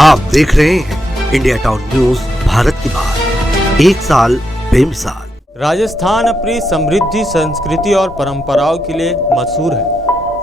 आप देख रहे हैं इंडिया टाउन न्यूज भारत की बात, एक साल बेमिसाल। राजस्थान अपनी समृद्धि, संस्कृति और परंपराओं के लिए मशहूर है।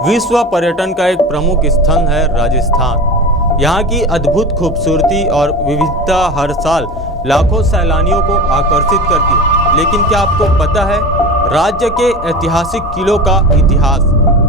विश्व पर्यटन का एक प्रमुख स्थल है राजस्थान। यहाँ की अद्भुत खूबसूरती और विविधता हर साल लाखों सैलानियों को आकर्षित करती है। लेकिन क्या आपको पता है, राज्य के ऐतिहासिक किलों का इतिहास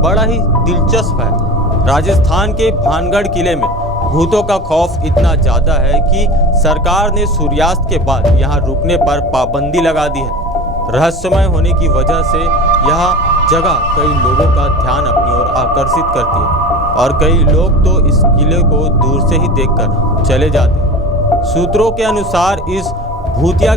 बड़ा ही दिलचस्प है। राजस्थान के भानगढ़ किले में भूतों का खौफ इतना ज़्यादा है कि सरकार ने सूर्यास्त के बाद यहाँ रुकने पर पाबंदी लगा दी है। रहस्यमय होने की वजह से यह जगह कई लोगों का ध्यान अपनी ओर आकर्षित करती है और कई लोग तो इस किले को दूर से ही देखकर चले जाते हैं। सूत्रों के अनुसार इस भूतिया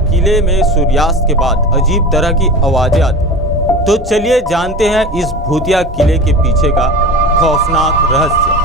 किले में सूर्यास्त के बाद अजीब तरह की आवाज़ें आती हैं। तो चलिए जानते हैं इस भूतिया किले के पीछे का खौफनाक रहस्य।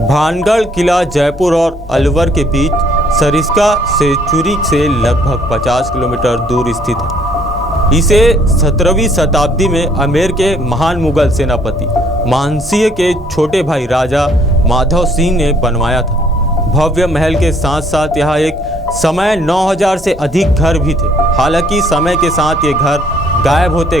भानगढ़ किला जयपुर और अलवर के बीच सरिस्का से चूरी से लगभग 50 किलोमीटर दूर स्थित है। इसे 17वीं शताब्दी में आमेर के महान मुगल सेनापति मानसिंह के छोटे भाई राजा माधव सिंह ने बनवाया था। भव्य महल के साथ साथ यहाँ एक समय 9000 से अधिक घर भी थे। हालांकि समय के साथ ये घर गायब होते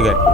गए।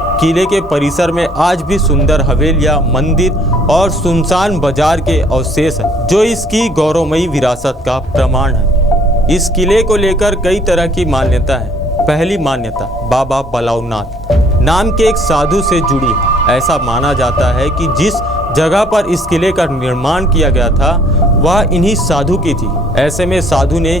किले के परिसर में आज भी सुंदर हवेलियां, मंदिर और सुनसान बाजार के अवशेष हैं, जो इसकी गौरवमयी विरासत का प्रमाण है। इस किले को लेकर कई तरह की मान्यता है। पहली मान्यता बाबा बलाउनाथ नाम के एक साधु से जुड़ी है। ऐसा माना जाता है कि जिस जगह पर इस किले का निर्माण किया गया था वह इन्हीं साधु की थी। ऐसे में साधु ने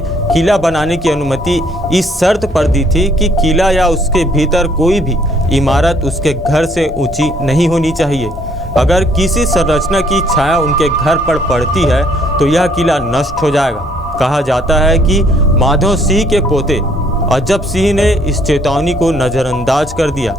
किला बनाने की अनुमति इस शर्त पर दी थी कि किला या उसके भीतर कोई भी इमारत उसके घर से ऊंची नहीं होनी चाहिए। अगर किसी संरचना की छाया उनके घर पर पड़ती है तो यह किला नष्ट हो जाएगा। कहा जाता है कि माधव सिंह के पोते अजब सिंह ने इस चेतावनी को नज़रअंदाज कर दिया,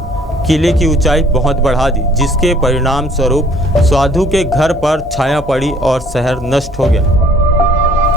किले की ऊंचाई बहुत बढ़ा दी, जिसके परिणाम स्वरूप साधु के घर पर छाया पड़ी और शहर नष्ट हो गया।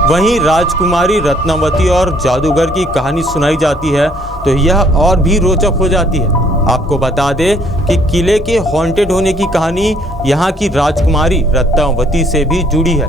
वहीं राजकुमारी रत्नावती और जादूगर की कहानी सुनाई जाती है तो यह और भी रोचक हो जाती है। आपको बता दें कि किले के हॉन्टेड होने की कहानी यहाँ की राजकुमारी रत्नावती से भी जुड़ी है।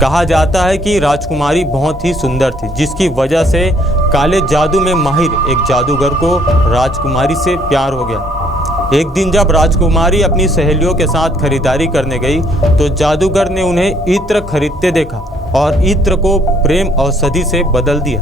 कहा जाता है कि राजकुमारी बहुत ही सुंदर थी, जिसकी वजह से काले जादू में माहिर एक जादूगर को राजकुमारी से प्यार हो गया। एक दिन जब राजकुमारी अपनी सहेलियों के साथ खरीदारी करने गई तो जादूगर ने उन्हें इत्र खरीदते देखा और इत्र को प्रेम औषधि से बदल दिया।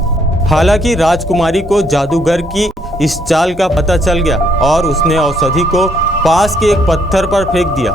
हालांकि राजकुमारी को जादूगर की इस चाल का पता चल गया और उसने औषधि को पास के एक पत्थर पर फेंक दिया।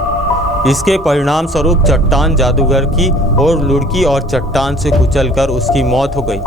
इसके परिणाम स्वरूप चट्टान जादूगर की ओर लुढ़की और चट्टान से कुचलकर उसकी मौत हो गई।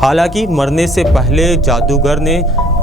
हालांकि मरने से पहले जादूगर ने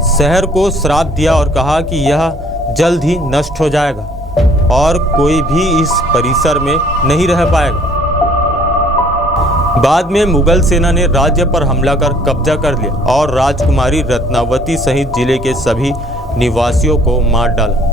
शहर को श्राप दिया और कहा कि यह जल्द ही नष्ट हो जाएगा और कोई भी इस परिसर में नहीं रह पाएगा। बाद में मुगल सेना ने राज्य पर हमला कर कब्जा कर लिया और राजकुमारी रत्नावती सहित जिले के सभी निवासियों को मार डाला।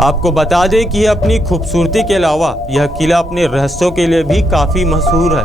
आपको बता दें कि अपनी खूबसूरती के अलावा यह किला अपने रहस्यों के लिए भी काफ़ी मशहूर है।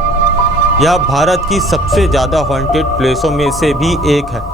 यह भारत की सबसे ज़्यादा हॉन्टेड प्लेसों में से भी एक है।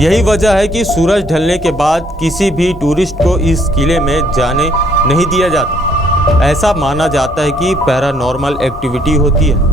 यही वजह है कि सूरज ढलने के बाद किसी भी टूरिस्ट को इस किले में जाने नहीं दिया जाता। ऐसा माना जाता है कि पैरानॉर्मल एक्टिविटी होती है।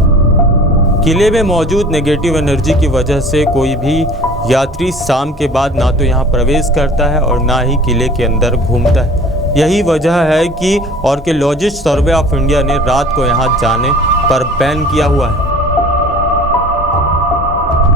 किले में मौजूद नेगेटिव एनर्जी की वजह से कोई भी यात्री शाम के बाद ना तो यहाँ प्रवेश करता है और ना ही किले के अंदर घूमता है। यही वजह है कि आर्कियोलॉजिस्ट सर्वे ऑफ इंडिया ने रात को यहाँ जाने पर बैन किया हुआ है।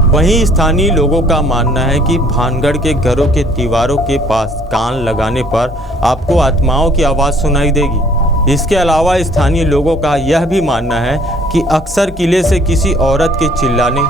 वहीं स्थानीय लोगों का मानना है कि भानगढ़ के घरों के दीवारों के पास कान लगाने पर आपको आत्माओं की आवाज़ सुनाई देगी। इसके अलावा स्थानीय लोगों का यह भी मानना है कि अक्सर किले से किसी औरत के चिल्लाने,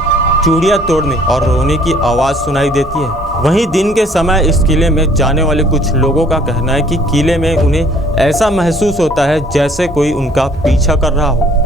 चूड़ियाँ तोड़ने और रोने की आवाज़ सुनाई देती है। वहीं दिन के समय इस किले में जाने वाले कुछ लोगों का कहना है कि किले में उन्हें ऐसा महसूस होता है जैसे कोई उनका पीछा कर रहा हो।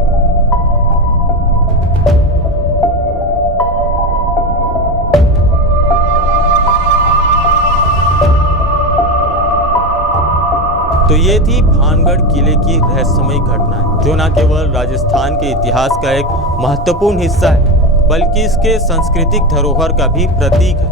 तो ये थी भानगढ़ किले की रहस्यमयी घटनाएं, जो न केवल राजस्थान के इतिहास का एक महत्वपूर्ण हिस्सा है बल्कि इसके सांस्कृतिक धरोहर का भी प्रतीक है।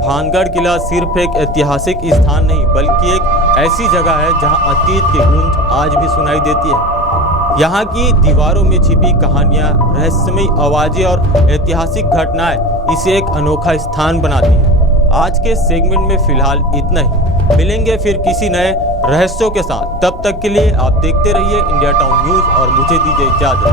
भानगढ़ किला सिर्फ एक ऐतिहासिक स्थान नहीं बल्कि एक ऐसी जगह है जहां अतीत की गूंज आज भी सुनाई देती है। यहाँ की दीवारों में छिपी कहानियां, रहस्यमयी आवाजें और ऐतिहासिक घटनाएं इसे एक अनोखा स्थान बनाती हैं। आज के सेगमेंट में फिलहाल इतना ही। मिलेंगे फिर किसी नए रहस्यों के साथ। तब तक के लिए आप देखते रहिए इंडिया टाउन न्यूज और मुझे दीजिए इजाजत।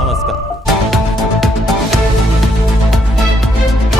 नमस्कार।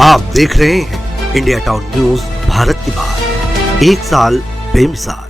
आप देख रहे हैं इंडिया टाउन न्यूज, भारत की बात, एक साल बेमिसाल।